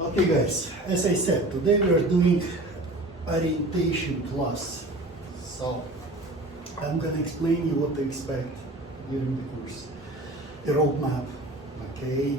Okay guys, as I said, today we are doing orientation class. So I'm gonna explain you what to expect during the course. The roadmap, okay?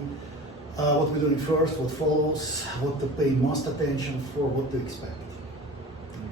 What we're doing first, what follows, what to pay most attention for, what to expect.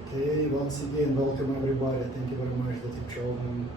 Okay, once again, welcome everybody. Thank you very much that you chosen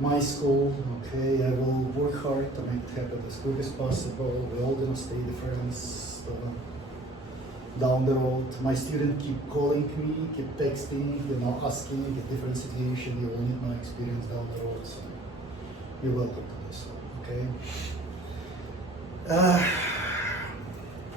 my school. Okay, I will work hard to make it happen as quick as possible. We're all gonna stay the friends down the road. My students keep calling me, keep texting, asking in different situations. You will need my experience down the road, so you're welcome to this. Okay.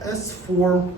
As for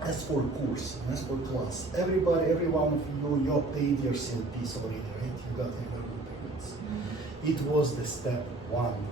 course, as for class, every one of you paid your CLPs already, right? You got your payments. Mm-hmm. It was the step one,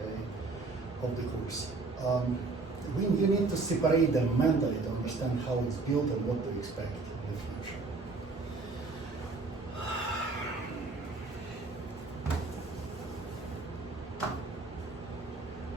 okay, of the course. You need to separate them mentally to understand how it's built and what to expect in the future.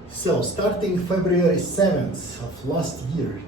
So, starting February 7th of last year,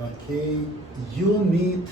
okay, you need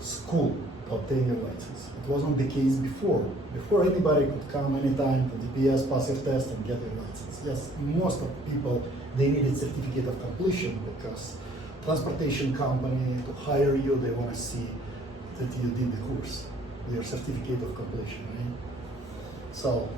school to obtain your license. It wasn't the case before. Before, anybody could come anytime to DPS, pass your test, and get your license. Yes, most of people, they needed certificate of completion because transportation company to hire you, they want to see that you did the course, your certificate of completion, right? So,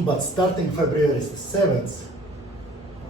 but starting February 7th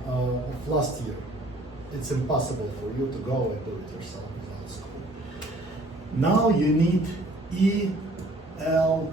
of last year, it's impossible for you to go and do it yourself without school. Now you need ELDT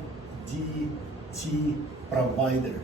provider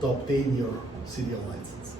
to obtain your CDL license.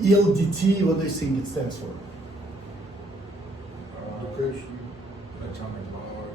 ELDT, what do you think it stands for? Education, atomic power.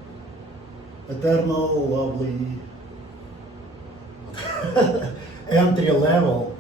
Eternal, lovely, entry level.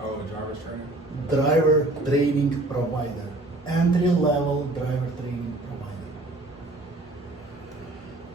Oh, driver's training? Driver training provider. Entry level driver training provider.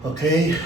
Okay,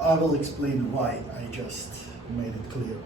I will explain why I just made it clear.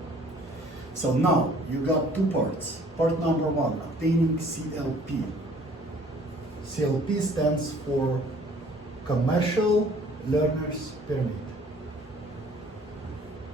So now you got two parts. Part number one, obtaining CLP. CLP stands for Commercial Learner's Permit.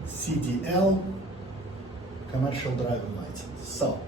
CDL, Commercial Driving License. So,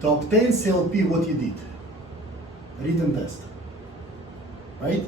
to obtain CLP, what you did? Written test, right?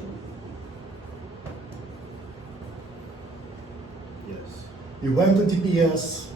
Yes. You went to DPS,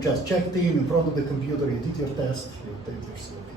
just checked in front of the computer, you did your test, you obtained your CLP.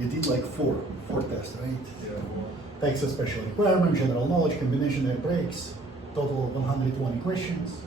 You did like four tests, right? Yeah. Texas special requirement, general knowledge, combination air brakes, total of 120 questions.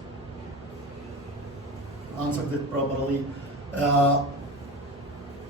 Answered it properly.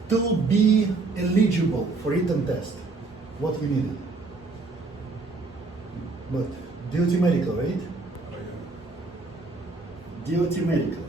To be eligible for written test, what you needed? But duty medical, right? Oh, yeah. Duty medical.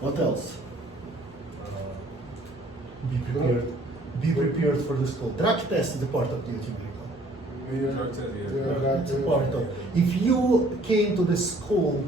What else? Be prepared. Be prepared for the school. Drug test is a part of duty medical. Drug test, It's a part of. If you came to the school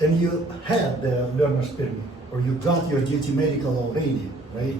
and you had the learner's permit, or you got your duty medical already, right?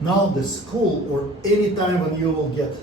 Now the school, or any time when you will get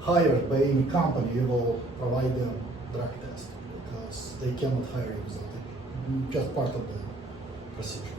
hired by any company, you will provide them drug test because they cannot hire you without it. Just part of the procedure.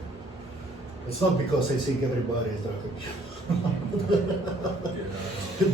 It's not because I think everybody is drug abuse.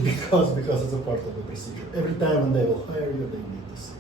because it's a part of the procedure. Every time when they will hire you, they need to see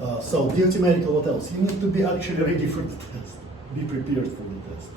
that. So duty medical, what else? You need to be actually ready for the test. Be prepared for the test.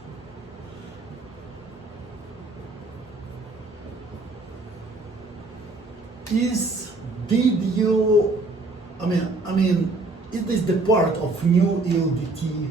It is the part of new ELDT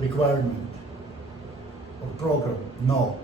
requirement or program? No.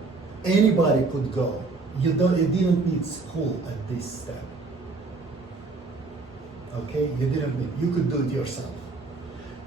Anybody could go. You didn't need school at this step. Okay? You didn't need, you could do it yourself.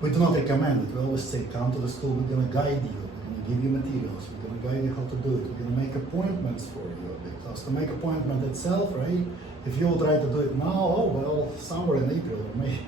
We do not recommend it. We always say, come to the school, we're gonna guide you, we're gonna give you materials, we're gonna guide you how to do it, we're gonna make appointments for you. Because to make appointment itself, right? If you will try to do it now, oh well, somewhere in April or May.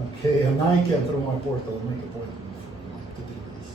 Okay, and I can through my portal make appointment for like 2-3 days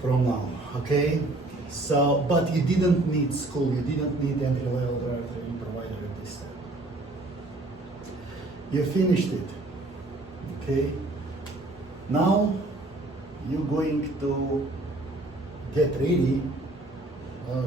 from now. Okay, so but you didn't need school, you didn't need entry-level driver training provider at this time. You finished it. Okay, now you're going to get ready,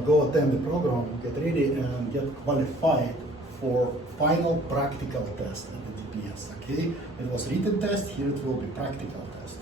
go attend the program, get ready and get qualified for final practical test at the DPS, okay? It was written test, here it will be practical test.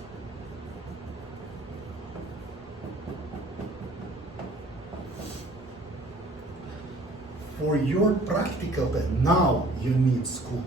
For your practical test, now you need school.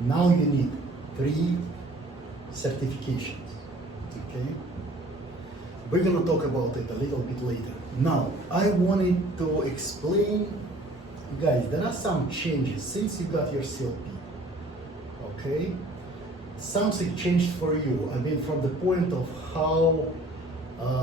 Now you need 3 certifications, okay? We're gonna talk about it a little bit later. Now, I wanted to explain, guys, there are some changes since you got your CLP, okay? Something changed for you. I mean, from the point of how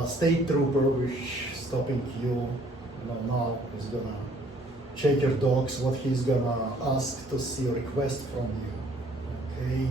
state trooper was stopping you, now he's gonna check your dogs, what he's gonna ask to see a request from you, okay?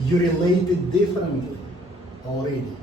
You related differently already.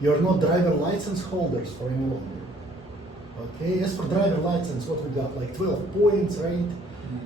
You're not driver license holders for any longer. Okay, as for driver license, what we got, like 12 points, right?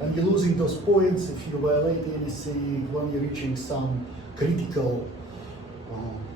And you're losing those points if you violate anything when you're reaching some critical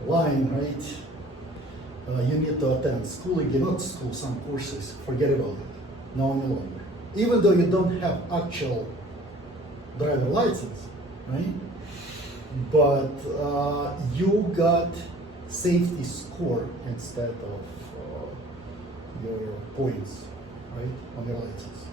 line, right? You need to attend school again, not school, some courses, forget about it, no any longer. Even though you don't have actual driver license, right? But you got safety score instead of your points, right, on your license.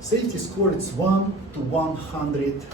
Safety score, it's 1 to 100.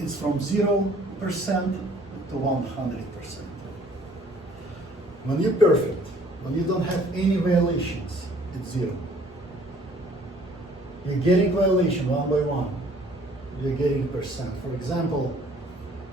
It's from 0% to 100%. When you're perfect, when you don't have any violations, it's 0. You're getting violation one by one. You're getting percent. For example,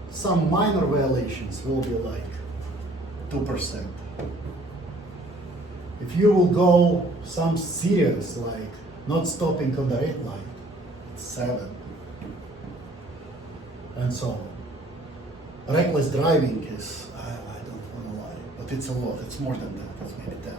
some minor violations will be like 2%. If you will go some serious, like not stopping on the red light, it's 7. And so on. Reckless driving is, I don't want to lie, but it's a lot. It's more than that. It's maybe 10.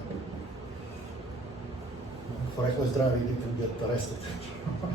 For reckless driving, you can get arrested.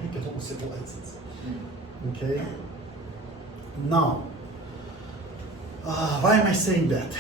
You can lose your license. Okay? Now, why am I saying that?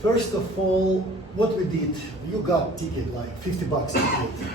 First of all, what we did, you got ticket, like $50 ticket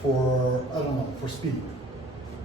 for, I don't know, for speeding,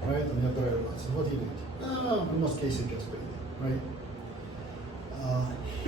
right? On your driver license. What you did? In most cases, you just paid it, right?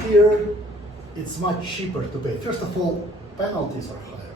Here, it's much cheaper to pay. First of all, penalties are higher.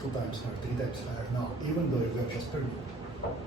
2 times higher, 3 times higher now, even though you got just permit.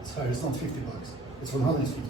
It's higher, it's not $50, it's 150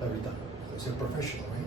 every time. Because you're professional, right?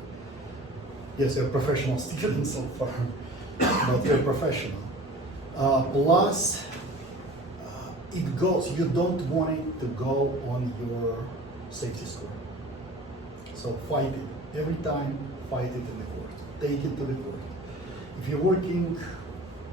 Yes, you're a professional student so far, but you're professional. Plus, it goes, you don't want it to go on your safety score. So fight it. Every time, fight it in the court. Take it to the court. If you're working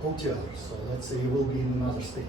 OT hours, so let's say you will be in another state,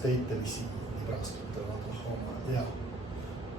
Tennessee, Nebraska, Oklahoma, yeah.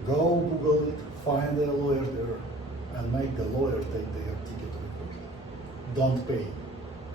Go Google it, find a lawyer there, and make the lawyer take their ticket to the court. Don't pay.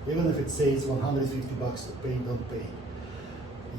Even if it says $150 to pay, don't pay.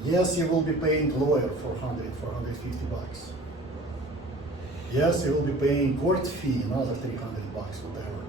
Yes, you will be paying lawyer for $150. Yes, you will be paying court fee, another $300, whatever.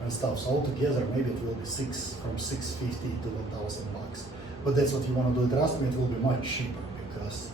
And stuff. So altogether, maybe it will be from $650 to $1,000. But that's what you want to do. Trust me, it will be much cheaper because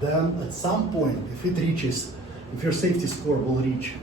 then at some point, if it reaches, if your safety score will reach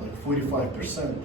like 45%,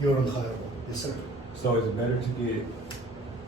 you're unhireable. Yes, sir. So is it better to get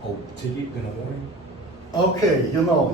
a ticket than a warning? Okay, you know.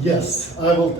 Yes, I will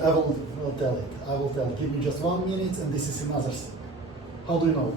tell it. I will tell it. Give me just 1 minute, and this is another thing. How do you know?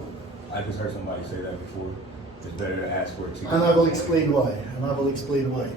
I just heard somebody say that before. It's better to ask for a ticket. And I will explain why.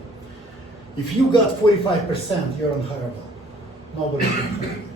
If you got 45%, you're unhireable. Nobody will hire you.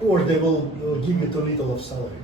Or they will give you too little of salary.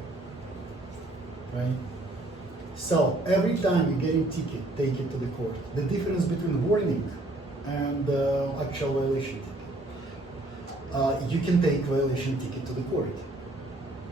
Right? So every time you get a ticket, take it to the court. The difference between warning and actual violation ticket. You can take violation ticket to the court.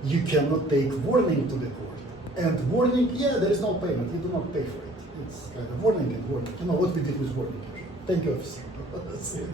You cannot take warning to the court. And warning, yeah, there is no payment. You do not pay for it. It's kind of warning and warning. You know what we did with warning. Thank you, officer.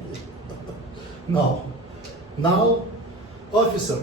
No. Now, officer,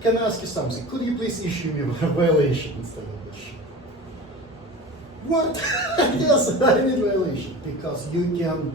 can I ask you something? Could you please issue me a violation instead of this? What? Yes, I need violation. Because you can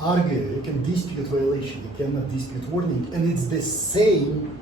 argue, you can dispute violation, you cannot dispute warning, and it's the same,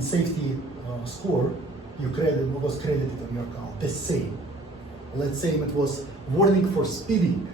safety score was credited on your account, the same. Let's say it was warning for speeding.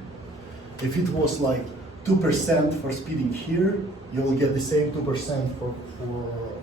If it was like 2% for speeding here, you will get the same 2% for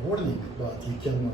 warning, but you cannot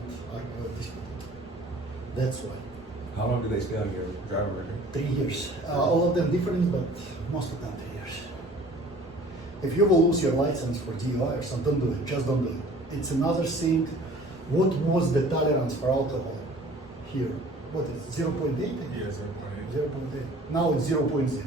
dispute it. That's why. How long do they stay on your driver record? 3 years. All of them different, but most of them 3 years. If you will lose your license for DUI or something, don't do it. Just don't do it. It's another thing. What was the tolerance for alcohol here? What is it, 0.8? Yeah, 0.8. 0.8. Now it's 0.0.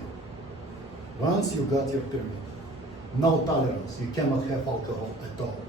Once you got your permit, no tolerance. You cannot have alcohol at all.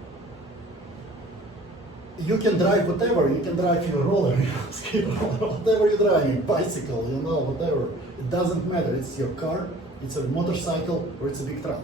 You can drive whatever. You can drive your roller, skateboard, whatever you're driving, bicycle, whatever. It doesn't matter. It's your car, it's a motorcycle, or it's a big truck.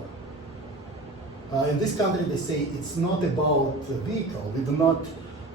In this country, they say it's not about the vehicle. We do not,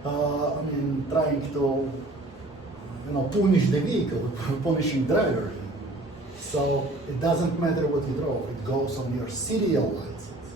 trying to, punish the vehicle, punishing driver. So it doesn't matter what you drove. It goes on your CDL license.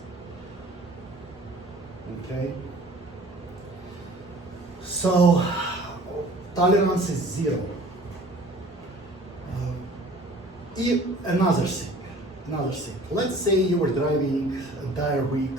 Okay. So tolerance is 0. Another thing. Let's say you were driving an entire week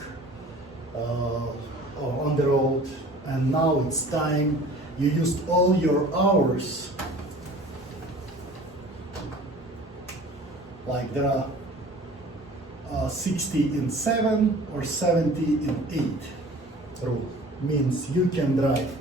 or on the road, and now it's time. You used all your hours. Like there are 60 in 7 or 70 in 8 rule. Means you can drive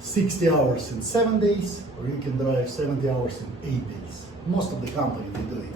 60 hours in 7 days, or you can drive 70 hours in 8 days. Most of the companies are doing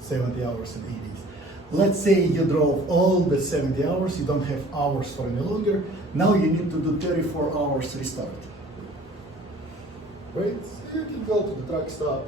70 hours in 8 days. Let's say you drove all the 70 hours, you don't have hours for any longer. Now you need to do 34 hours restart. Right? You can go to the truck stop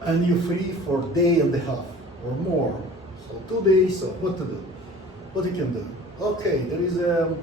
and you're free for a day and a half or more. So 2 days, so what to do? What you can do? Okay, there is a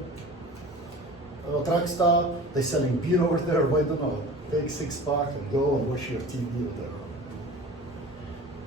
truck stop, they're selling beer over there, I don't know. Take 6-pack and go and watch your TV over there.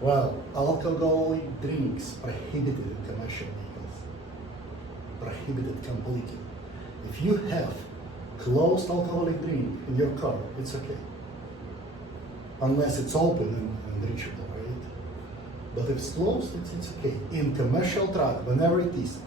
Well, alcoholic drinks prohibited in commercial vehicles. Prohibited completely. If you have closed alcoholic drink in your car, it's okay. Unless it's open and reachable, right? But if it's closed, it's okay. In commercial truck, whenever it is,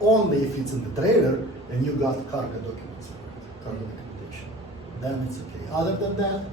only if it's in the trailer and you got cargo documents, cargo documentation, then it's okay. Other than that,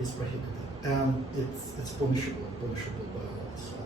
it's prohibited. And it's punishable by law. So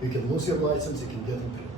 you can lose your license, you can get in prison.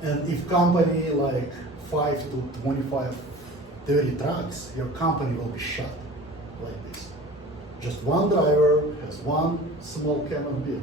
And if company like 5 to 25, 30 trucks, your company will be shut like this. Just one driver has one small can of beer.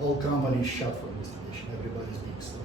All companies shut for investigation, everybody's being stopped.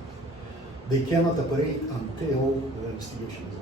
They cannot operate until the investigation is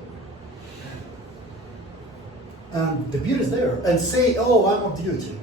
over. And the beer is there, and say, oh, I'm on duty.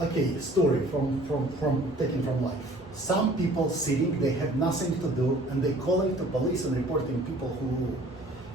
Okay, story from taken from life. Some people sitting, they have nothing to do, and they calling to police and reporting people who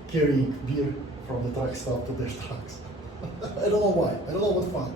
carrying beer from the truck stop to their trucks. I don't know why. I don't know what fun.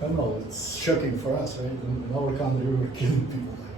I don't know. It's shocking for us, right? In our country, we were killing people like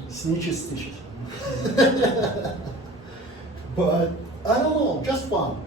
that. Snitches, stitches. But I don't know, just fun.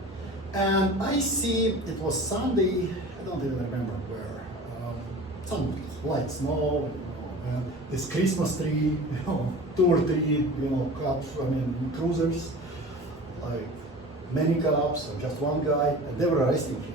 And I see it was Sunday. I don't even remember where. Some light snow, and this Christmas tree, 2 or 3, cops. Cruisers, like many cops or just one guy, and they were arresting him,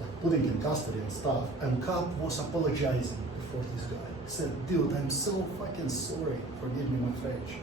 like putting him in custody and stuff. And cop was apologizing before this guy. He said, "Dude, I'm so fucking sorry. Forgive me my French.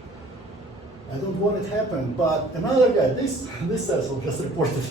I don't want it to happen, but another guy, this asshole just reported.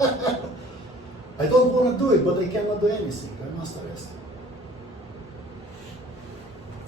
I don't want to do it, but I cannot do anything. I must arrest him.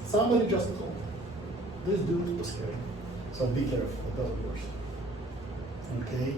Somebody just told me. This dude was scary. So be careful, that works. Okay?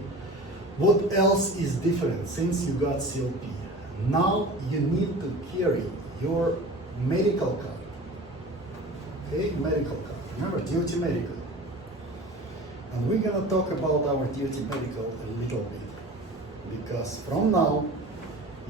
What else is different since you got CLP? Now you need to carry your medical card. Okay, medical card. Remember, duty medical. And we're gonna talk about our duty medical a little bit. Because from now,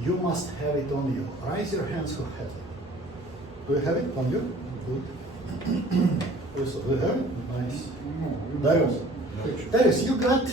you must have it on you. Raise your hands who has it. Do you have it on you? Good. Do you have it? Nice. Darius. Darius, you got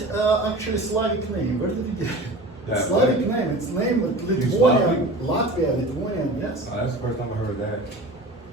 actually Slavic name. Where did you get it? Slavic name. It's name of Lithuanian, Latvia, Lithuanian, yes. That's the first time I heard that.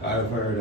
I've heard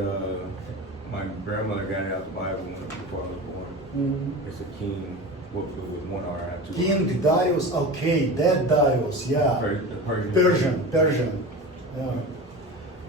my grandmother got it out the Bible before I was born. It's a king. What was one R? I had two. King Darius, okay, that Darius, yeah. Persian. Yeah.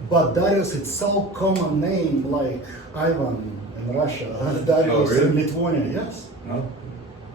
But Darius, it's so common name like Ivan in Russia, Darius in Lithuania, yes. No,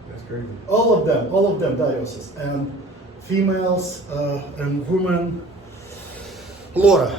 that's crazy. All of them Dariuses. And females and women, Laura.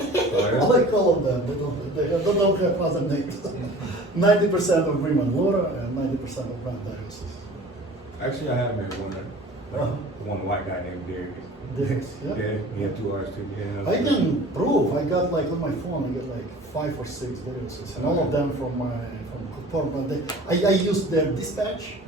I like all of them. They don't have other names. 90% of women Laura and 90% of men Dariuses. Actually, I have met one white guy named Darius. Darius, yeah. Yeah, he had two R's too. Yeah, I can prove. I got like on my phone. I got like 5 or 6 Dariuses, and all of them from I used their dispatch,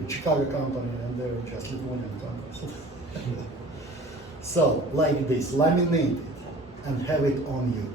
the Chicago company, and they're just Lithuanian companies. So like this, laminate it and have it on you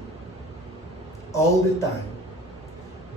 all the time.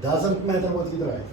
Doesn't matter what you drive.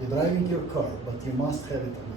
You're driving your car, but you must have it on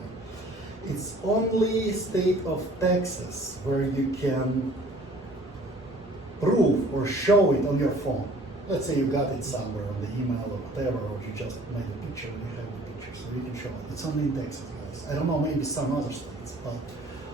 you. It's only state of Texas where you can prove or show it on your phone. Let's say you got it somewhere on the email or whatever, or you just made a picture and you have the picture, so you can show it. It's only in Texas, guys. I don't know, maybe some other states, but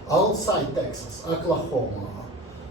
outside Texas, Oklahoma,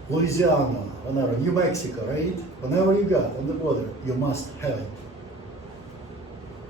Louisiana, whenever, New Mexico, right? Whenever you got on the border, you must have it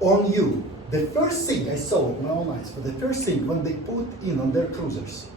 on you. The first thing I saw with my own eyes, but the first thing when they put in on their cruisers,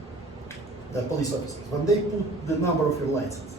the police officers, when they put the number of your license,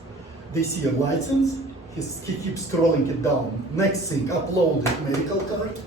they see your license, he keeps scrolling it down. Next thing, uploaded medical card,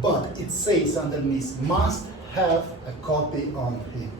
but it says underneath, must have a copy on him.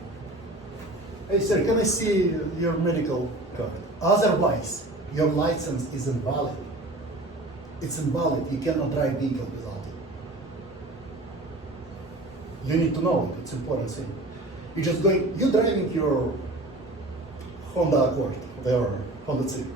Hey sir, can I see your medical card? Otherwise, your license is invalid. It's invalid. You cannot drive vehicle without it. You need to know it. It's important thing. You're just going. You're driving your Honda Accord, whatever, Honda Civic.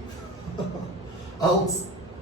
I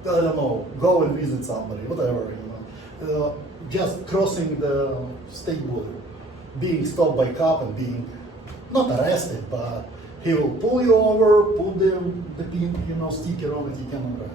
don't know. Go and visit somebody, whatever. Just crossing the state border, being stopped by cop and being not arrested, but he will pull you over, put the pin, sticker on it. You cannot drive.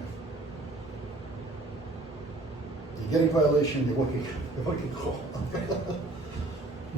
You're getting violation. You're working home.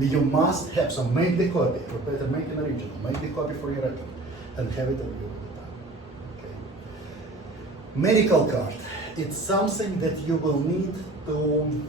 You must have, so make the copy, or better make an original, make the copy for your record, and have it on you all the time. Okay. Medical card, it's something that you will need to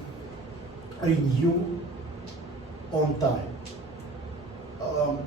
renew on time.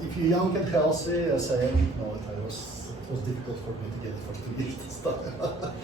If you're young and healthy, as I am, it was difficult for me to get it for 2 years to start.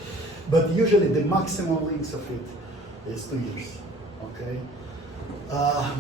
But usually the maximum length of it is 2 years, okay?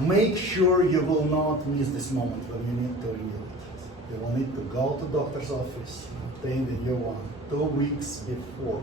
Make sure you will not miss this moment when you need to renew it. You will need to go to doctor's office, obtain the new one 2 weeks before.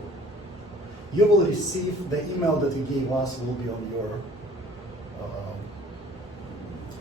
You will receive the email that you gave us will be on your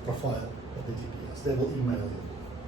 profile at the GPS. They will email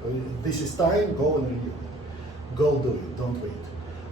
you. This is time, go and renew it. Go do it, don't wait.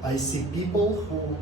I see people who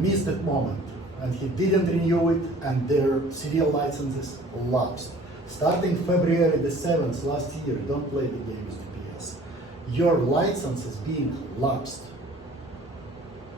missed that moment and he didn't renew it and their CDL licenses lapsed. Starting February the 7th last year, don't play the game with GPS. Your license is being lapsed.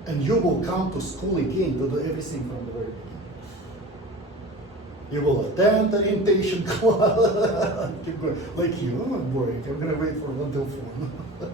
And you will come to school again to do everything from the very beginning. You will attend an orientation class. Keep going. Like you, I'm not boring. I'm gonna wait for 1 till 4.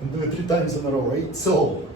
And do it 3 times in a row, right? So,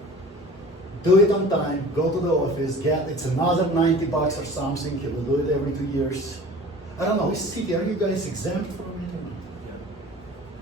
do it on time, go to the office, it's another $90 or something, you will do it every 2 years. I don't know, which city, are you guys exempt from it or not? Yeah.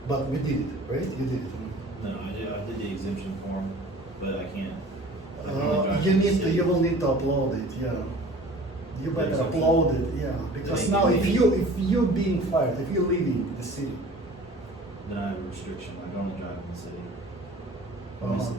But we did it, right? You did it. No, I did the exemption form, but I can't. I can only drive You in the need to, city. you will need to upload it, yeah. You better Exemption. upload it, yeah, because They now give if me- you're being fired, if you're leaving the city, Then I have a restriction, I can only drive in the city. Uh-huh.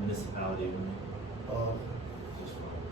Municipality, uh, just fine.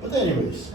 but anyways, it's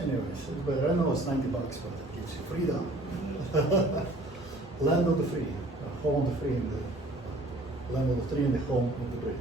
better. I know it's $90, but it gives you freedom. Land of the free, home of the free, and the land of the free, and the home of the brave.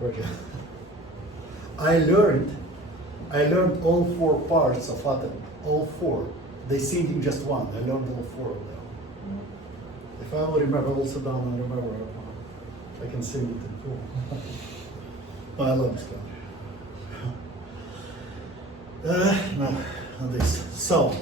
Right. I learned all 4 parts of Atom, all 4. They sing in just one. I learned all 4 of them. If I will remember, I will sit down and remember. I can sing it in full. But I love this country. No, not this. So,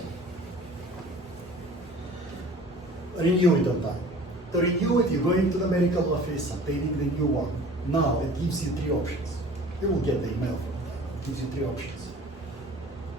renew it on time. To renew it, you're going to the medical office, obtaining the new one. Now, it gives you 3 options. You will get the email from them. It gives you 3 options.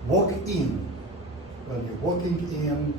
Walk in. When you're walking in,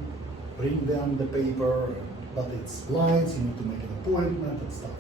bring them the paper, but it's lines, you need to make an appointment and stuff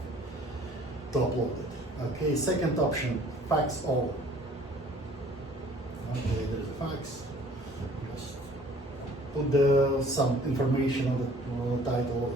to upload it. Okay, second option, fax over. Okay, there's a fax. Just put some information on the title,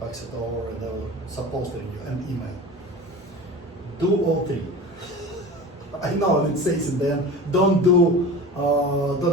fax it over, and they'll supposed to you an email. Do all 3. I know it says in them, don't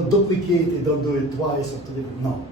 duplicate it, don't do it twice or 2 different. No,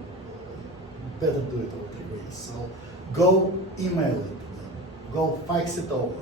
better do it all 3 ways. So go email it. Go fax it over,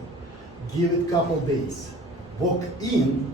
give it a couple days, walk in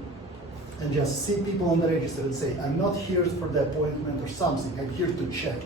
and just see people on the register and say, I'm not here for the appointment or something, I'm here to check.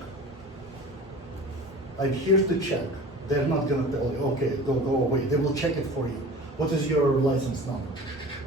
I'm here to check. They're not gonna tell you, okay, go away. They will check it for you. What is your license number?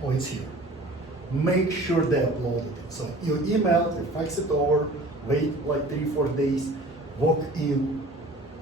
Oh, it's here. Make sure they uploaded it. So you email, you fax it over, wait like 3-4 days, walk in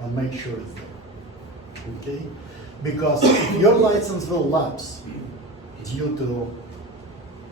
and make sure it's there. Okay? Because if your license will lapse due to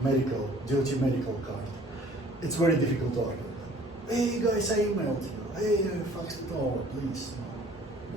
medical card, it's very difficult to argue. Hey guys, I emailed you. Hey, fax it over, please. No,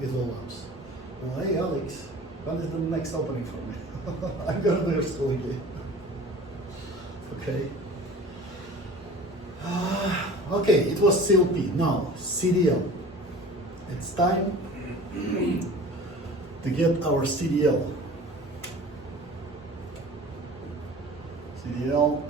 it will lapse. Well, hey Alex, when is the next opening for me? I'm gonna do your school again. Okay. Okay, it was CLP. Now CDL. It's time to get our CDL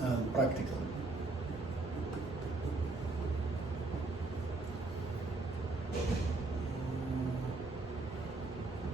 and practical.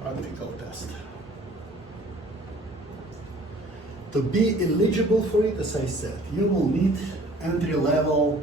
Practical test. To be eligible for it, as I said, you will need entry-level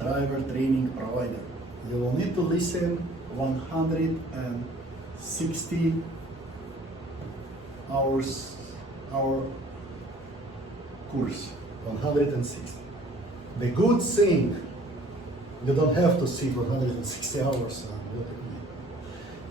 driver training provider. You will need to listen 160 hours our course, 160. The good thing, you don't have to sit 160 hours and look at me.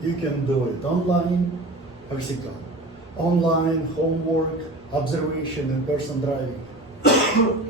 You can do it online, everything gone. Online, homework, observation, and person driving.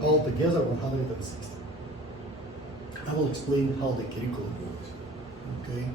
All together 160. I will explain how the curriculum works. Okay?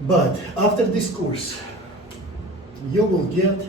But after this course, you will get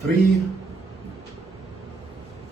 3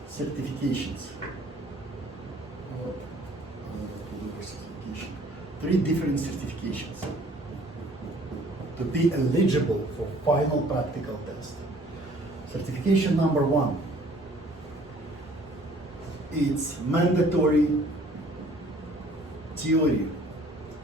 certifications. 3 different certifications to be eligible for final practical test. Certification number 1, it's mandatory theory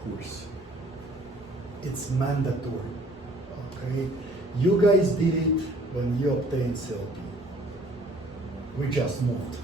course. It's mandatory, okay? You guys did it when you obtained CLP. We just moved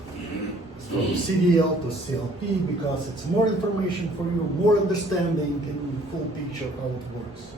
from CDL to CLP because it's more information for you, more understanding and full picture how it works.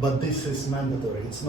But this is mandatory. It's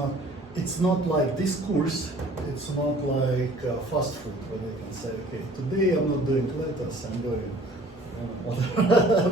not like this course. It's not like fast food where you can say, okay, today I'm not doing lettuce, I'm doing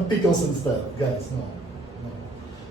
pickles instead. Guys, no.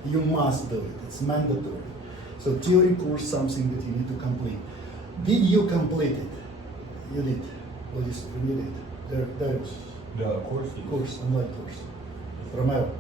You must do it. It's mandatory. So theory course, something that you need to complete. Did you complete it? You did. Well, you did it. There is The course. course, online course. Romero.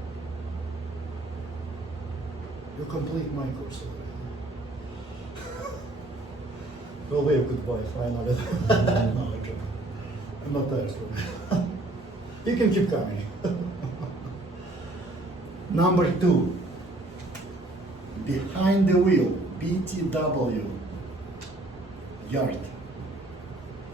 You complete my course already. Well, wave goodbye, finally. No, I'm joking. I'm not tired from it. You can keep coming. Number 2. Behind the wheel, BTW, yard.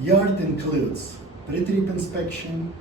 Yard includes pre-trip inspection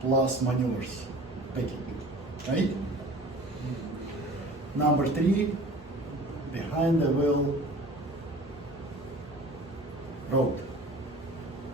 plus maneuvers, packing, right? Number 3, behind the wheel, road.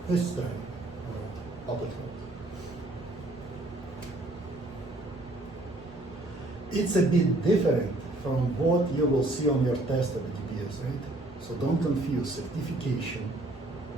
This is driving road, public road. It's a bit different from what you will see on your test at the GPS, right? So don't confuse certification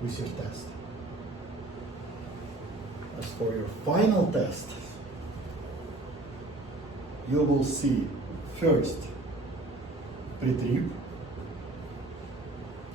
with your test. As for your final test, you will see first pre-trip,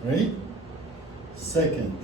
right? Second,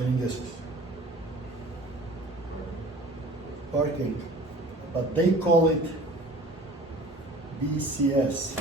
any guesses? Parking, but they call it BCS,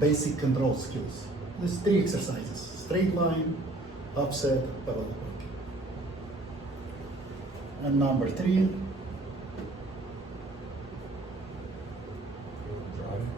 basic control skills. There's 3 exercises: straight line, offset, parallel parking. And number 3, Driving.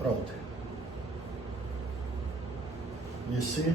road. You see,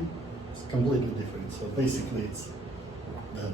it's completely different. So basically, it's that.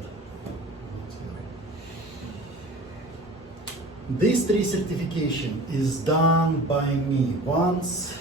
This 3 certification is done by me. Once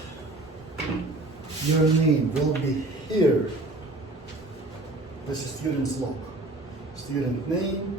your name will be here, this is student's log, student name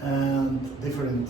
and different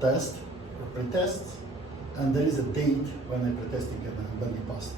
test or pre-tests, and there is a date when I'm pre-testing and when you pass.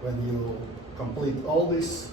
When you complete all these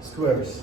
squares,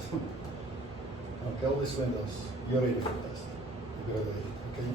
okay, all these windows, you're ready for test. You graduate, okay?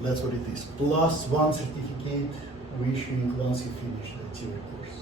That's what it is. Plus 1 certificate we issuing once you finish the theory course.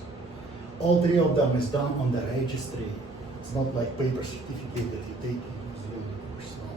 All 3 of them is done on the registry. It's not like paper certificate that you take in the course. No,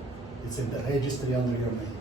it's in the registry under your name.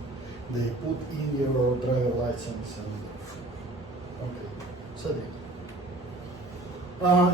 They put in your driver license and okay, so they.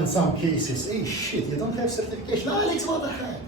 In some cases, hey shit, you don't have certification. Alex, what the heck?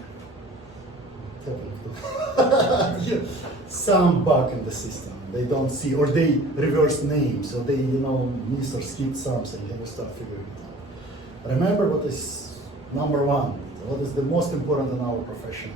Yeah, some bug in the system. They don't see, or they reverse names, or they, miss or skip something, and you start figuring it out. Remember what is number 1, what is the most important in our profession?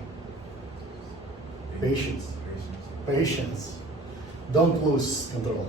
Patience. Patience. Don't lose control.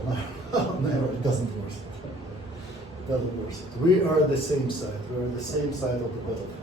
Never, it doesn't work. It doesn't work. We are the same side. We are the same side of the battlefield.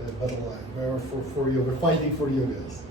Okay, battle line. We're for you. We're fighting for you guys.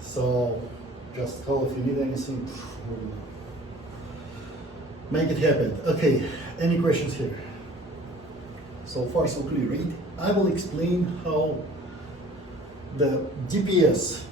So just call if you need anything. Make it happen. Okay. Any questions here? So far, so clear, right? I will explain how the GPS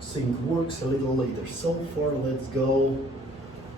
thing works a little later. So far, let's go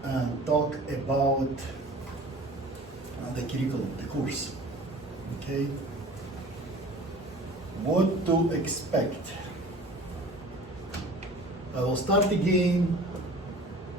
and talk about the curriculum, the course. Okay? What to expect? I will start again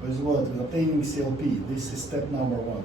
with what? With obtaining CLP. This is step number 1.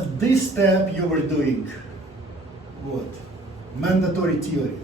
At this step, you were doing what? Mandatory theory.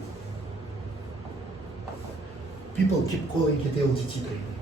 People keep calling it ELDT training.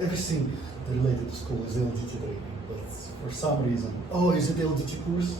Everything related to school is ELDT training, but for some reason, oh, is it ELDT course?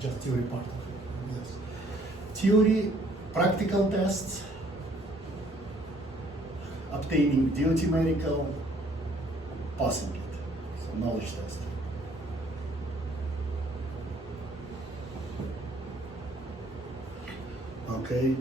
Just theory part of it, yes. Theory, practical tests, obtaining DOT medical, passing it, so knowledge test. Okay.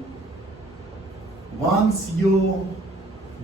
Once you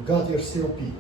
got your CLP,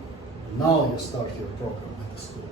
now you start your program at the school.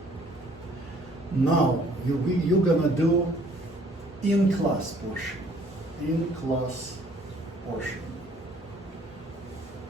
Now you're gonna do in-class portion.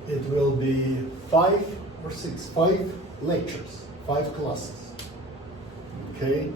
it will be 5 or 6, 5 lectures, 5 classes. Okay?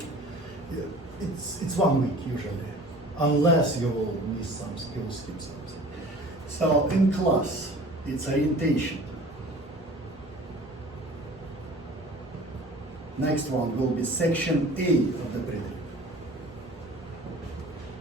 Yeah, it's 1 week usually, unless you will miss some skills, skip something. So in class, it's orientation. Next one will be section A of the pre-trip.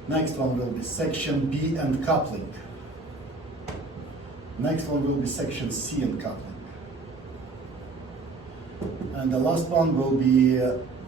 Next one will be section B and coupling. Next one will be section C and coupling. And the last one will be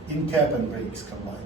in-cap and brakes combined.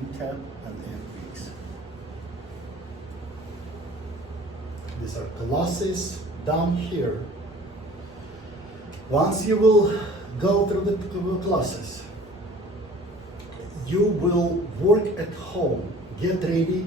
In-cap and air brakes. These are classes down here. Once you will go through the classes, you will work at home, get ready,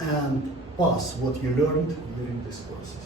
and pass what you learned during these courses.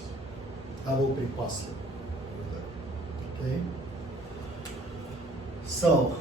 I will pre-pass you with that. Okay? So,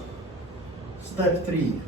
step 3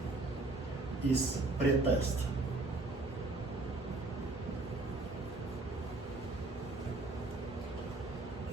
is pre-test.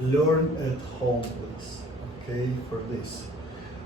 Learn at home, please. Okay, for this.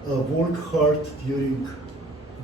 Work hard during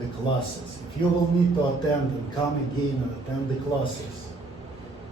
the classes. If you will need to attend and come again and attend the classes,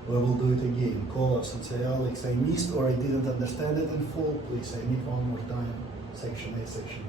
we will do it again. Call us and say, Alex, I missed or I didn't understand it in full. Please, I need one more time. Section A, section B,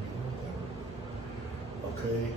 whatever. Okay?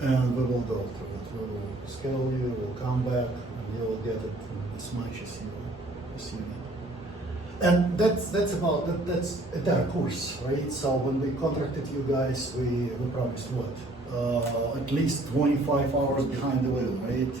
And we will go through it. We will scale you, we'll come back, and you will get it as much as you need. And that's entire course, right? So when we contracted you guys, we promised what? At least 25 hours behind the wheel, right?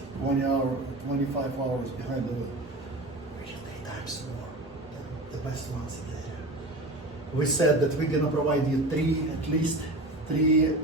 25 hours behind the wheel. Which is 8 times more than the best ones in there. We said that we're gonna provide you at least three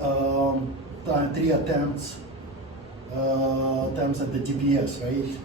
attempts at the DBS, right?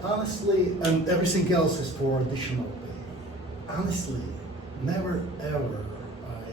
Honestly, and everything else is for additional pay. Honestly, never ever I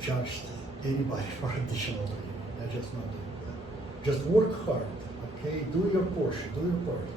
judged anybody for additional pay. I just not doing that. Just work hard, okay? Do your portion, do your part.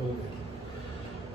Okay.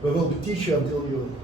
We will be teaching until you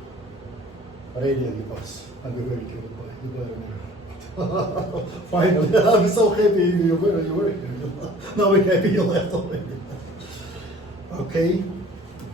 ready and you pass. And we're very good goodbye. Finally, I'm so happy you're working. Now we're happy you left already. Okay,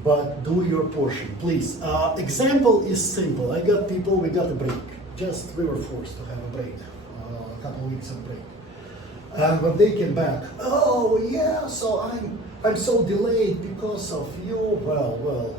but do your portion, please. Example is simple. I got people, we got a break. We were forced to have a break, a couple of weeks of break. And when they came back, oh yeah, so I'm so delayed because of you. Well,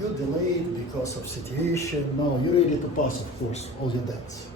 you delayed because of situation. No, you're ready to pass, of course, all your debts.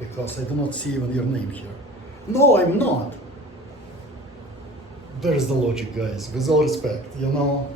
Because I do not see even your name here. No, I'm not. There's the logic, guys, with all respect, you know.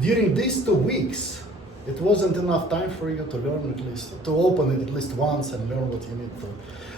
During these 2 weeks, it wasn't enough time for you to learn at least, to open it at least once and learn what you need to.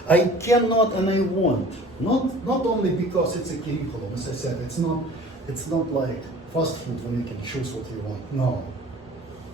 I cannot and I won't, not only because it's a curriculum, as I said, it's not like fast food when you can choose what you want. No,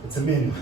it's a menu.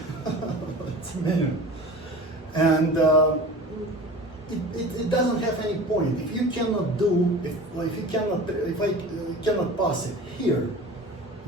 It's a menu. And it doesn't have any point. If you cannot do, if I cannot pass it here,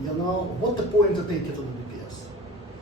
you know, what the point to take it to the DPS?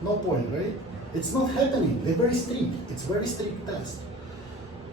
No point, right? It's not happening. They're very strict. It's very strict test.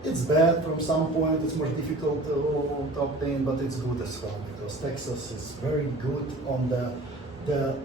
It's bad from some point. It's more difficult to obtain, but it's good as well because Texas is very good on the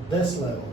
desk level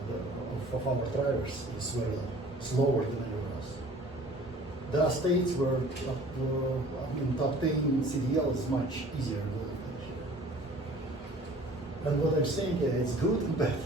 of our drivers is very low, slower than anywhere else. There are states where to obtain CDL is much easier than here. And what I'm saying here, it's good and bad,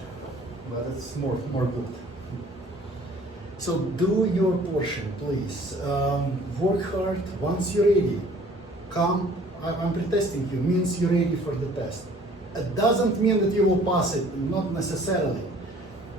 but it's more good. So do your portion, please. Work hard. Once you're ready, come. I'm pretesting you. Means you're ready for the test. It doesn't mean that you will pass it, not necessarily,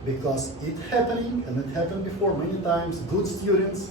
because it's happening, and it happened before many times. Good students.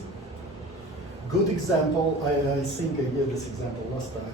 Good example. I think I gave this example last time.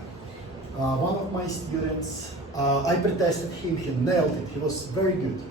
One of my students, I pretested him. He nailed it. He was very good.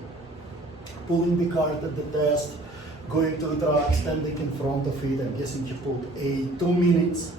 Pulling the cart at the test. Going to the truck, standing in front of it, I'm guessing he pulled 2 minutes.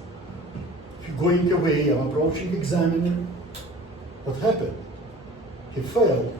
Going away, I'm approaching the examiner. What happened? He failed.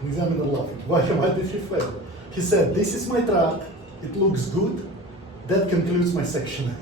The examiner laughing. Why did he fail? He said, this is my truck, it looks good, that concludes my section.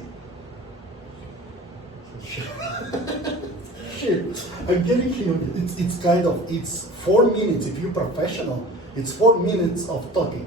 Shit, I'm getting him, it's kind of, it's 4 minutes, if you're professional, it's 4 minutes of talking.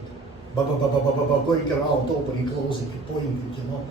Going around, opening, closing, pointing, you know.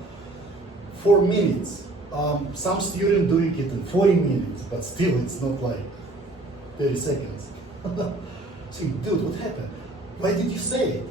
4 minutes. Some student doing it in 40 minutes, but still it's not like 30 seconds. So, dude, what happened? Why did you say it?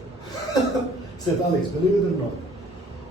Said, Alex, believe it or not,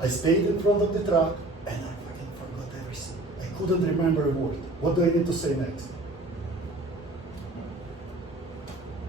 I stayed in front of the truck and I fucking forgot everything. I couldn't remember a word. What do I need to say next?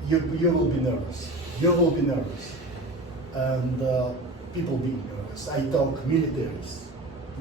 You will be nervous. You will be nervous. And people being nervous. I talk militaries,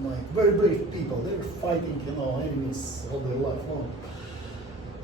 like very brave people. They're fighting, you know, enemies all their life long.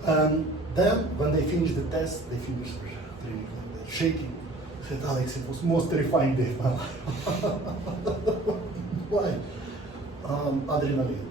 And then when they finish the test, they finish their training like that, shaking. I said, Alex, it was the most terrifying day of my life. Why? Adrenaline.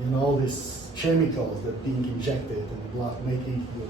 You know, all these chemicals that being injected in the blood, making you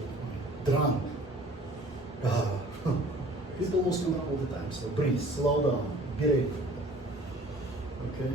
drunk. People lose control all the time, so breathe, slow down, be ready. Okay?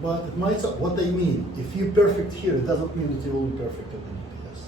But it might, what I mean, if you're perfect here, it doesn't mean that you will be perfect at the NPS.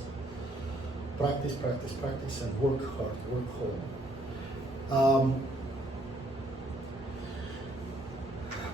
Practice, practice, practice, and work hard, work hard.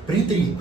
Pre-trip,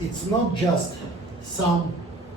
it's not just some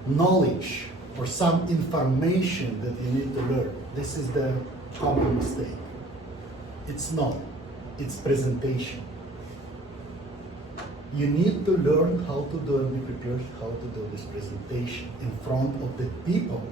knowledge or some information that you need to learn. This is the common mistake. It's not. It's presentation. You need to learn how to do and be prepared how to do this presentation in front of the people,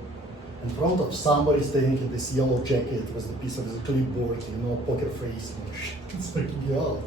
in front of somebody standing in this yellow jacket with a piece of the clipboard, you know, poker face, and shit, it's freaking you out.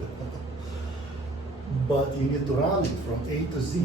But you need to run it from A to Z.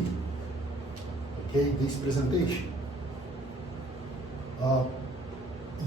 Okay, this presentation.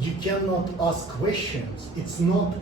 You cannot ask questions. It's not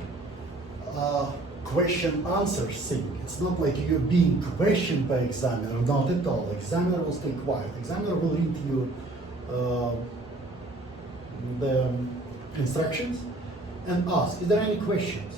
question-answer thing. It's not like you're being questioned by examiner, not at all. Examiner will stay quiet. Examiner will read you the instructions and ask, is there any questions?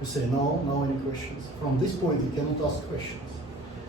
You say, no, no any questions. From this point, you cannot ask questions.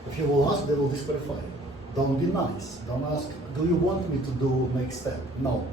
If you will ask, they will disqualify you. Don't be nice. Don't ask, do you want me to do next step? No.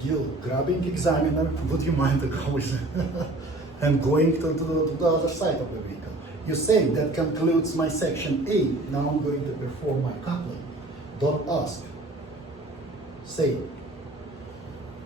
You grabbing examiner, would you mind to go with and going to the other side of the vehicle. You say, that concludes my section A, now I'm going to perform my coupling. Don't ask. Say it.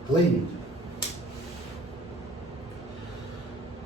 Claim it.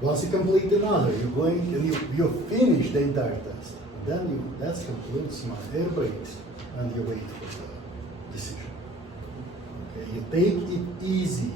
Once you complete another, you're going and you finish the entire test. Then that concludes my air brakes, and you wait for the decision. You take it easy.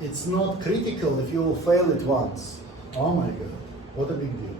It's not critical if you will fail it once. Oh my God, what a big deal.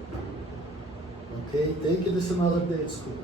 Okay, take it as another day at school.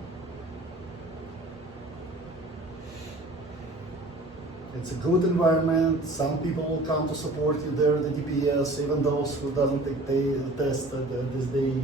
It's a good environment. Some people will come to support you there, the DPS, even those who doesn't take the test this day.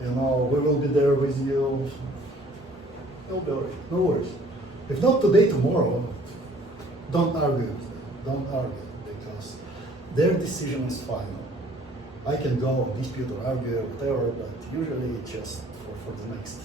You know, we will be there with you. Don't worry, no worries. If not today, tomorrow, don't argue with them. Don't argue, because their decision is final. I can go and dispute or argue or whatever, but usually it's just for the next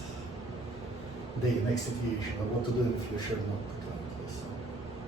day, next situation, or what to do in the future, not currently. So,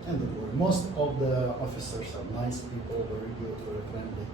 and don't worry. Most of the officers are nice people, very good, very friendly.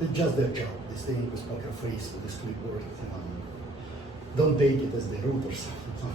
It's just their job. They stay with poker face, with this clipboard. You know. Don't take it as the root or something.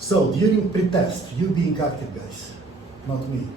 So during pre-test, you being active, guys, not me.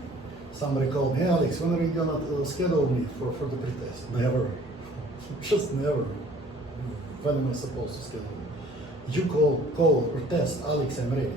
Somebody called me, hey Alex, when are you gonna schedule me for the pre-test? Never, just never. When am I supposed to schedule you? You call or test, Alex, I'm ready.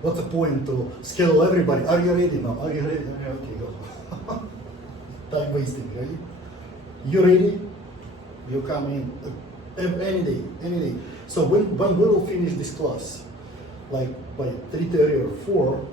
What's the point to schedule everybody? Are you ready now? Are you ready? Okay, go. Time wasting, right? You ready? You come in any day, any day. So when we will finish this class, like by 3:30 or 4,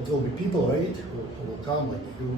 it will be people, right, who will come, like you,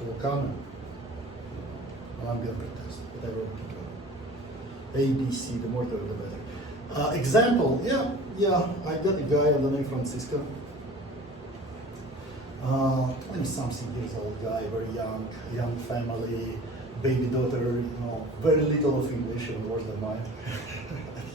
who will come and I'm going to protest, whatever we can do. A, B, C, the more the better. Example, yeah, I got a guy on the name Francisco. 20-something years old guy, very young family, baby daughter, very little of English, even worse than mine.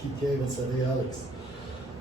He came and said, "Hey Alex,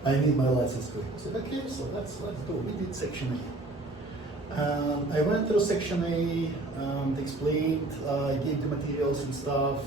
I need my license quick." I said, "Okay, so let's do it." We did section A. I went through section A and explained, gave the materials and stuff,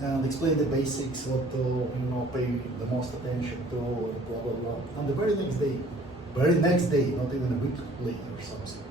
and explained the basics, what to pay the most attention to, blah blah blah. And the very next day, not even a week later or something,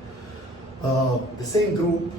the same group.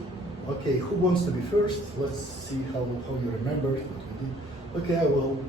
Okay, who wants to be first? Let's see how you remember what we did. Okay, I will.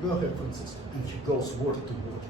Go ahead, Francisco. And she goes word to word,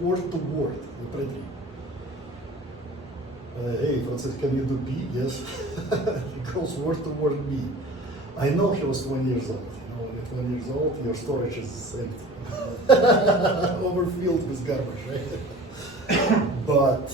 word to word, the pretty. Hey, Francis, can you do B? Yes. He goes word to word B. I know he was 20 years old. When you're 20 years old, your storage is empty. Overfilled with garbage, right? But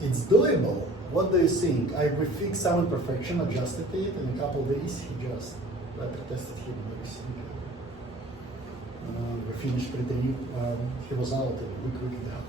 it's doable. What do you think? I fixed some imperfection, adjusted it, in a couple of days, I tested him and everything. We finished pretty, he was out in a week and a half.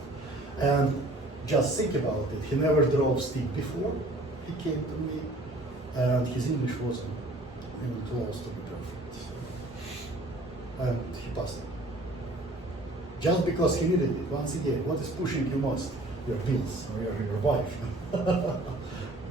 And just think about it, he never drove stick before, he came to me, and his English wasn't even close to be perfect. And he passed it. Just because he needed it. Once again, what is pushing you most? Your bills, or your wife.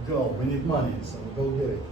Go, we need money, so go get it.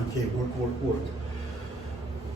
Okay, work.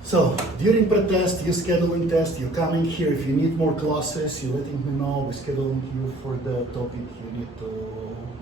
So, during pre-test, you scheduling test, you're coming here. If you need more classes, you're letting me know. We're scheduling you for the topic you need to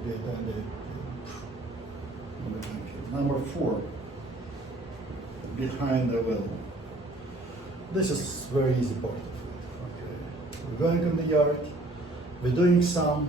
be attended. Number 4, behind the wheel. This is very easy part of it. Okay. We're going in the yard. We're doing some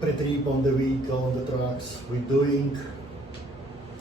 pre-trip on the vehicle, on the trucks. We're doing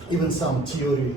even some theory,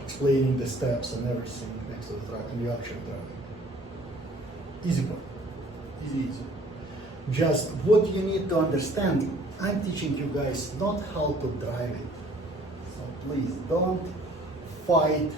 explaining the steps and everything next to the truck, and you actually driving. Easy part. Easy. Just what you need to understand, I'm teaching you guys not how to drive it. So please don't fight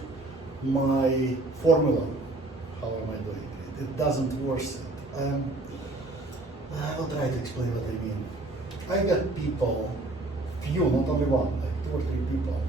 my formula. How am I doing it? It doesn't worsen it. I will try to explain what I mean. I got people, few, not only one, like 2 or 3 people,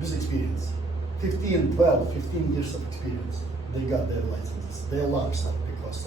with experience. 15 years of experience. They got their licenses. They lost that because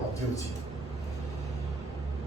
of duty.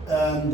And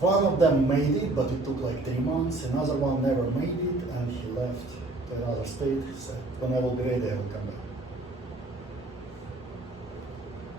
one of them made it, but it took like 3 months. Another one never made it, and he left to another state. He said, "When I will be ready, I will come back."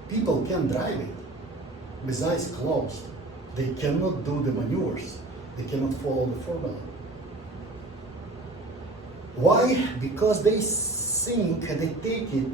People can drive it with eyes closed. They cannot do the maneuvers. They cannot follow the formula. Why? Because they think and they take it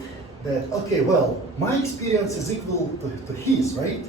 that, okay, well, my experience is equal to his, right?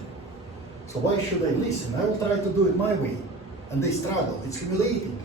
So why should I listen? I will try to do it my way. And they struggle. It's humiliating.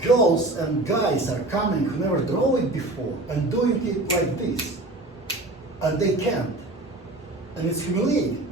Girls and guys are coming who never drove it before and doing it like this. And they can't. And it's humiliating.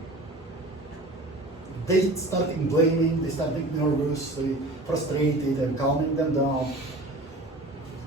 They starting blaming, they starting nervous, they frustrated, and calming them down.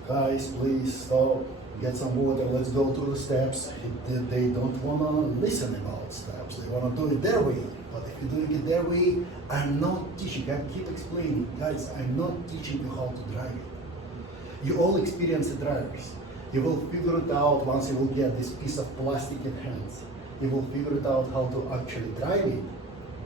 Guys, please stop, get some water, let's go through the steps. They don't want to listen about steps, they want to do it their way. But if you're doing it their way, I'm not teaching, I keep explaining, guys, I'm not teaching you how to drive it. You all experienced drivers. You will figure it out once you will get this piece of plastic in hands. You will figure it out how to actually drive it.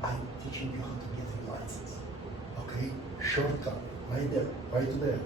I'm teaching you how to get your license. Okay? Shortcut, right there, right there.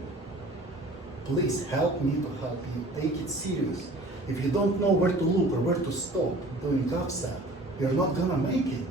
Please help me to help you. Take it serious. If you don't know where to look or where to stop doing upset, you're not gonna make it.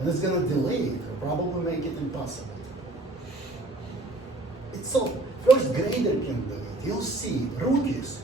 And it's gonna delay it, or probably make it impossible. It's so, first grader can do it. You'll see rookies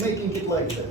making it like that.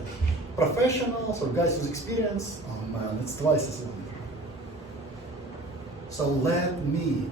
Professionals or guys with experience, oh man, it's twice as long. So let me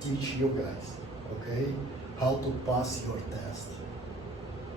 teach you guys, okay, how to pass your test.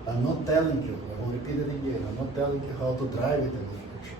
I'm not telling you, I will repeat it again, I'm not telling you how to drive it in the future.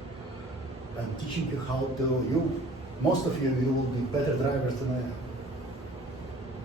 I'm teaching you how to, most of you will be better drivers than I am.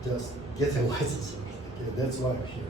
Just get a license. Okay, that's why I'm here.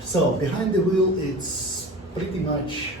So behind the wheel, it's pretty much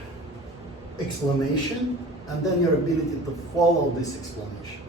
explanation and then your ability to follow this explanation.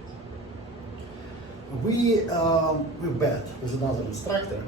We bet with another instructor.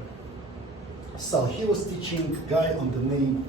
So he was teaching guy on the name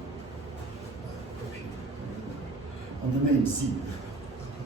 Z.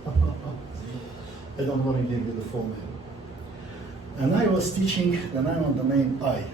I don't want to give you the full name. And I was teaching, and I'm on the name I.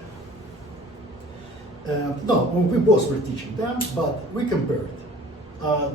No, we both were teaching them, but we compared.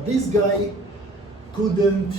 This guy couldn't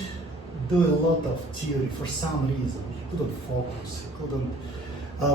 do a lot of theory for some reason. He couldn't focus. He couldn't.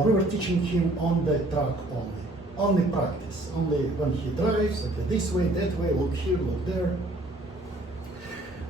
We were teaching him on the track only practice. Only when he drives, okay, this way, that way, look here, look there.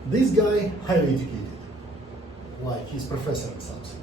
This guy, highly educated, like he's professor in something,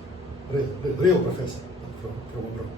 real professor from abroad,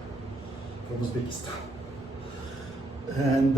from Uzbekistan. And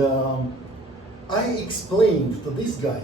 I explained to this guy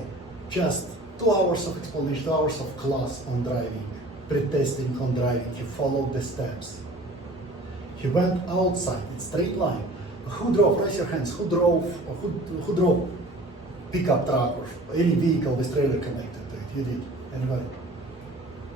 just 2 hours of explanation, 2 hours of class on driving, pre-testing on driving. He followed the steps. He went outside, it's straight line. Who drove? Raise your hands. Who drove pickup truck or any vehicle with trailer connected to it? You did. Anybody?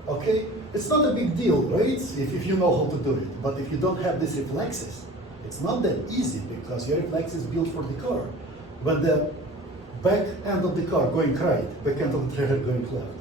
Okay, it's not a big deal, right? If you know how to do it. But if you don't have these reflexes, it's not that easy because your reflex is built for the car. When the back end of the car going right, back end of the trailer going left.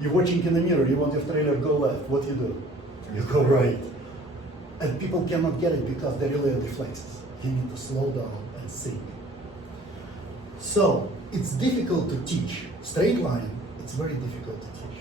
You're watching in the mirror, you want your trailer go left, what you do? You go right. And people cannot get it because they rely on reflexes. You need to slow down and think. So, it's difficult to teach. Straight line, it's very difficult to teach.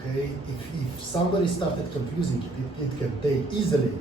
Okay? If somebody started confusing it, it can take easily,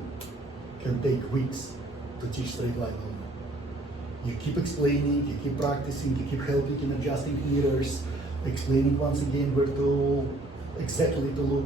can take weeks to teach straight line only. You keep explaining, you keep practicing, you keep helping in adjusting mirrors, explaining once again where to exactly to look.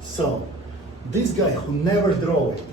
So, this guy who never drove it,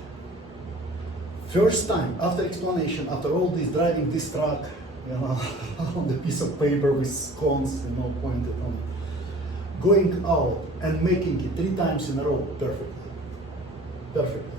first time after explanation, after all this driving this truck, you know, on the piece of paper with cones, you know, pointed on, going out and making it 3 times in a row perfectly.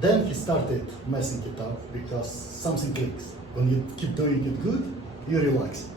Then he started messing it up because something clicks. When you keep doing it good, you relax.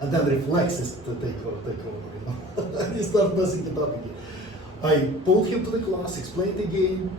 And then reflexes to take over, you know. And he started messing it up again. I pulled him to the class, explained again,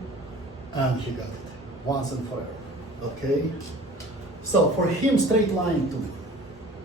and he got it once and forever. Okay? So for him, straight line to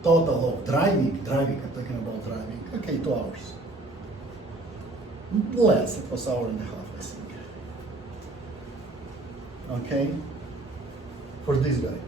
total of driving, I'm talking about driving, okay, 2 hours. Less, it was 1.5 hours, I think. Okay? For this guy.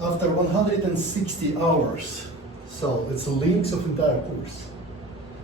After 160 hours, so it's a length of entire course.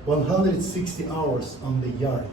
160 hours on the yard.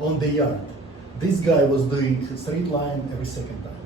On the yard. This guy was doing straight line every second time.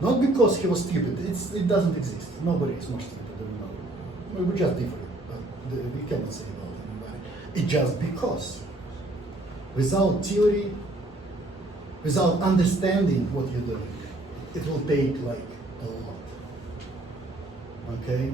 Not because he was stupid, it doesn't exist. Nobody is more stupid than another. We're just different, but we cannot say about anybody. It's just because. Without theory, without understanding what you're doing, it will take like a lot. Okay?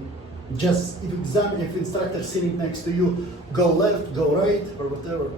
Just if instructor sitting next to you, go left, go right, or whatever.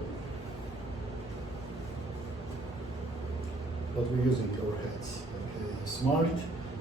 But we're using our heads. Okay, you're smart,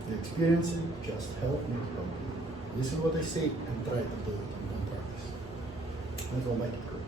you experience it, just help me help you. Listen what I say and try to do it and don't practice. That will make it quick.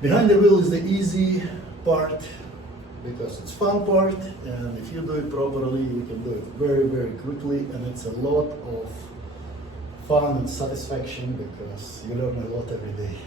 Behind the wheel is the easy part because it's fun part, and if you do it properly, you can do it very, very quickly, and it's a lot of fun and satisfaction because you learn a lot every day.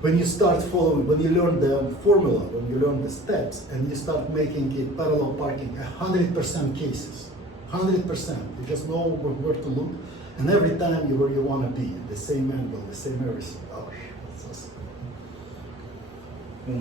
When you start following, when you learn the formula, when you learn the steps, and you start making it parallel parking, 100% cases, 100%. You just know where to look, and every time you're where you want to be, the same angle, the same everything. Oh, that's awesome.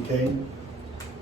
Okay,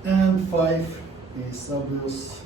and 5 is obvious.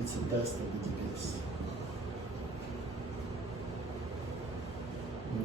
It's a test of the GPS.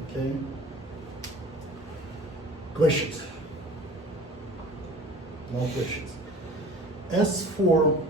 Okay. Questions? No questions. As for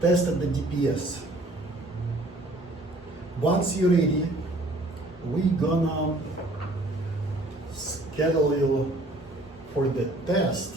test of the GPS, once you're ready, we're gonna schedule you for the test.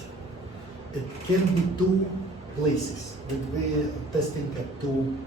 It can be 2 places. We're testing at 2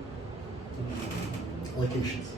locations.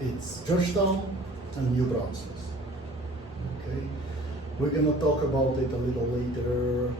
It's Georgetown and New Brunswick. Okay, we're gonna talk about it a little later.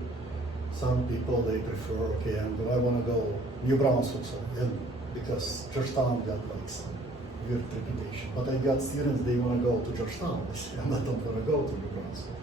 Some people they prefer, okay, I want to go New Brunswick, so, and because Georgetown got like some weird reputation. But I got students they want to go to Georgetown, and I don't want to go to New Brunswick.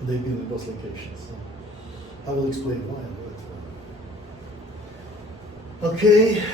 And they've been in both locations. So I will explain why. Okay,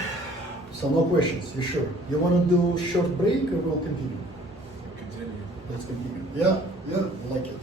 so no questions. You sure? You want to do short break or we'll continue? Continue. Let's continue. Yeah, I like it.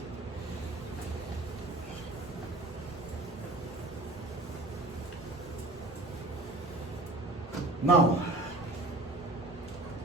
Now,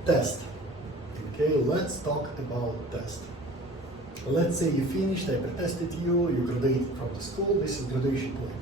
test. Okay, let's talk about test. Let's say you finished, I tested you, you graduated from the school, this is graduation point.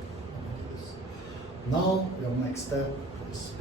Now, your next step is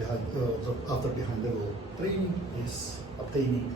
after behind level training is obtaining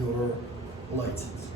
your license.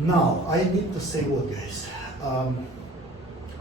Now, I need to say what, guys.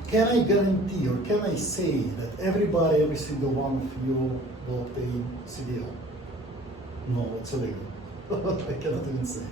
Can I guarantee or can I say that every single one of you will obtain CDL? No, it's illegal. I cannot even say.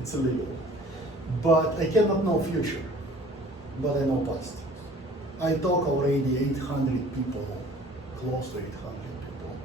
It's illegal. But I cannot know future, but I know past. I talk already 800 people, close to 800 people.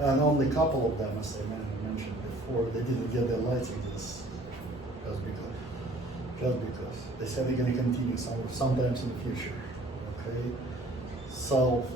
And only a couple of them, as I mentioned before, they didn't get their licenses just because they said they're going to continue sometimes in the future. Okay, so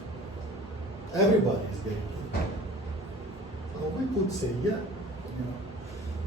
everybody is getting it. So we could say, yeah,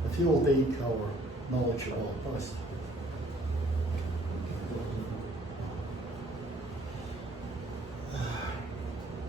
if you will take our knowledge about past.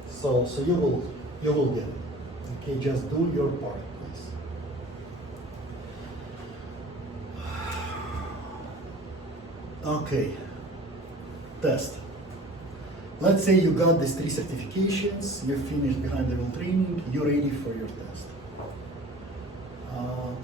So you will get it. Okay, just do your part, please. Okay, test. Let's say you got these 3 certifications, you finished behind level training, you're ready for your test.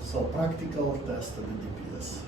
So practical test of the DPS.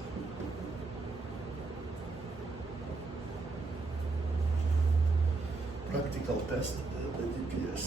Practical test of the DPS.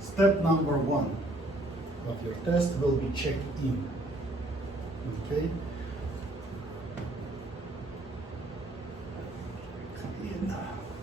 Step number 1 of your test will be checked in. Okay?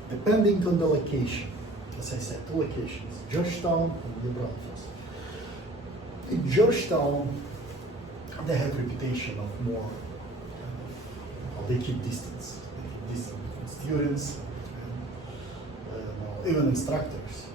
Depending on the location, as I said, 2 locations, Georgetown and New Brunswick. In Georgetown, they have reputation of more, they keep distance. They keep distance between students, and, even instructors.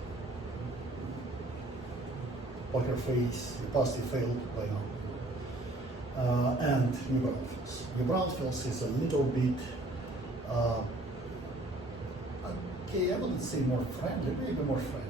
Poker face, you passed, you failed by now. And New Brunswick. New Brunswick is a little bit, okay, I wouldn't say more friendly, maybe more friendly.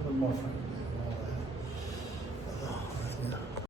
Even more friendly.